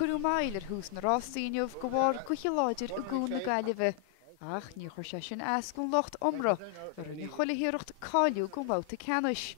curú mail hús na rástaíineh go bhfar go chialáidir a gún na Gaillimhe. Ach, ní chuir sé sin ascún lucht iomra ar na chulathíocht cáiliú go Babhta Ceannais.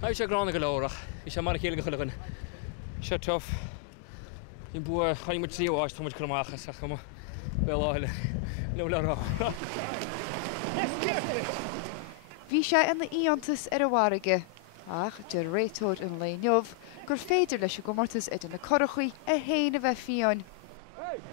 Hij is graan gelorach. Is maar een hele gelukkig. Shut tof. Je boer ga je met zien was toen met kramagen zeg maar. Wel al. Nou la. Bhí sé in na íontas ar a bharige. Ach, de réitóir in léinneomh, gur féidir leis go mortas idir na currachaí a héana bheith fiáin.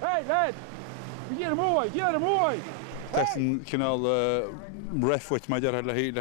Hey, lad! Get him away! Testen kanaal refwit maar daar hij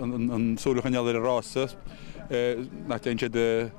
een soort van jaren rassen. Nach denk je de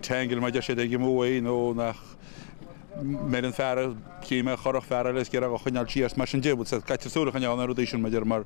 tangle maar je de mooi no nach met een verre kiemen garag verre les keer ook gaan cheers maar zijn jebut zet kijk soort van jaren rotation maar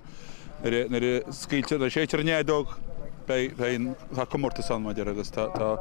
naar de skilltje dat je er niet ook bij een komortesan maar agus ta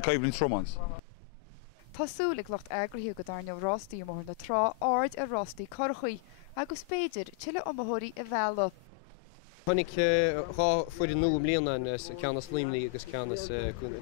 kaivlins romans. Tásúlaigh lucht eagraithe go darneamh rástaí amór na trá ard a rástaí currachaí agus féidir tuile amthirí a bhealach. Tháinig rá fuidir nó mbliana ceannas líimlí agus ceannas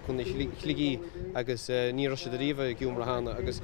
chun chligaí agus ní raise de riomh iomra hána agus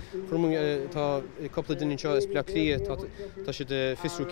tá coppla duine seo is bleachlia tá si de fisrú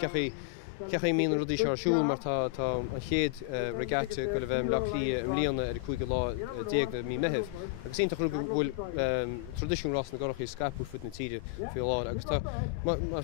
cechaí míon rudí se arsúil mar tá an chéad regaite go le bheith leachlí mbliana ar chuig lá déag mí meheh. Agus ionach bhfuil tradiisiún rás na gcurrachaí scapú fut na tíide fi lá agus tá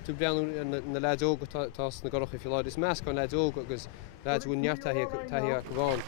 tú breanú na leadóga tá na gcurrachaí fi lá is meas gan leadóga agus lead bhfuil nearttaithe a go bháin.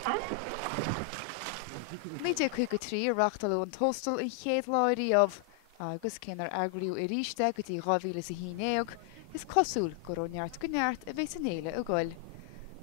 Méidir chuig go trí Reachtáileadh An Tóstal in Chéad Áit agus céanar eagraíú i ríiste go dtí 2019 is cosúil go raibh neart a bheith san éile a gheall.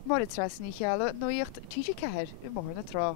Mar a tras ní chealla Nuacht TG4 i mBóthar na trá.